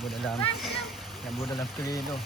Nak buat dalam tray tu.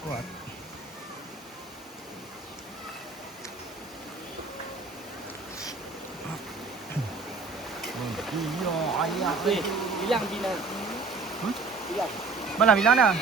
Kuat. Iya, ayah. Hilang Dina. Hilang. Malam hilang dah.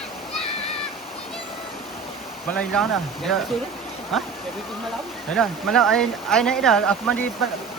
Malam hilang dah. Dia, Betul tu? ha? Betul malam? Dah. Malam air naik dah. Aku mandi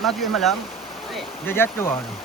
maghrib malam. Dia jatuh lah tu.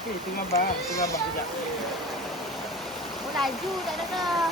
Okey, tengah bah sekejap. Oh, laju tak ada dah.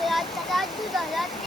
Tak laju dah.